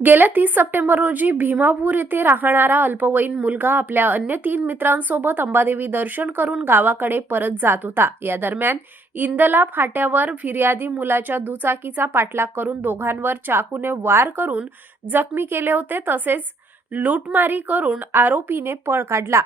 गेल्या 30 सप्टेंबर रोजी भीमापूर येथे राहणारा अल्पवयीन मुलगा आपल्या अन्य 3 मित्रांसोबत अंबादेवी दर्शन करून गावाकडे परत जात होता. या दरम्यान इंदला फाट्यावर फिर्यादी मुलाच्या दुचाकीचा पाठलाग करून दोघांवर चाकूने वार करून जखमी केले होते. तसेच लूटमारी करून आरोपीने पळ काढला.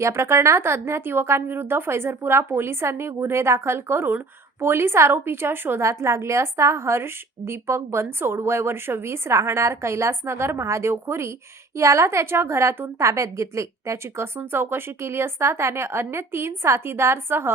या प्रकरणात अज्ञात युवकांविरुद्ध फैजरपुरा पोलिसांनी गुन्हे दाखल करून पोलीस आरोपीच्या शोधात लागले असता हर्ष दीपक बनसोड वय वर्ष 20 राहणार कैलासनगर महादेवखोरी याला त्याच्या घरातून ताब्यात घेतले. त्याची कसून चौकशी केली असता त्याने अन्य 3 साथीदारसह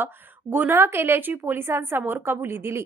गुन्हा केल्याची पोलिसांसमोर कबुली दिली.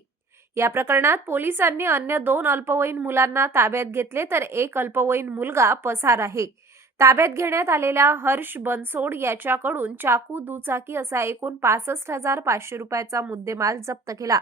या प्रकरणात पोलिसांनी अन्य 2 अल्पवयीन मुलांना ताब्यात घेतले तर एक अल्पवयीन मुलगा पसार आहे. ताब्यात घेण्यात आलेल्या हर्ष बनसोड याच्याकडून चाकू, दुचाकी असा एकूण 65,500 रुपयाचा मुद्देमाल जप्त केला.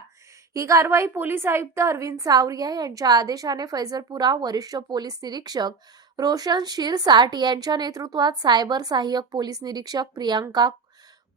ही कारवाई पोलीस आयुक्त अरविंद सावरिया यांच्या आदेशाने फैजरपुरा वरिष्ठ पोलीस निरीक्षक रोशन शिरसाट यांच्या नेतृत्वात सायबर सहाय्यक पोलीस निरीक्षक प्रियांका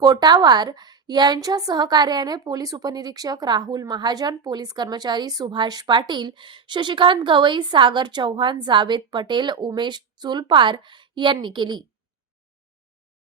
कोटावार यांच्या सहकार्याने पोलीस उपनिरीक्षक राहुल महाजन, पोलीस कर्मचारी सुभाष पाटील, शशिकांत गवई, सागर चौहान, जावेद पटेल, उमेश चुलपार यांनी केली.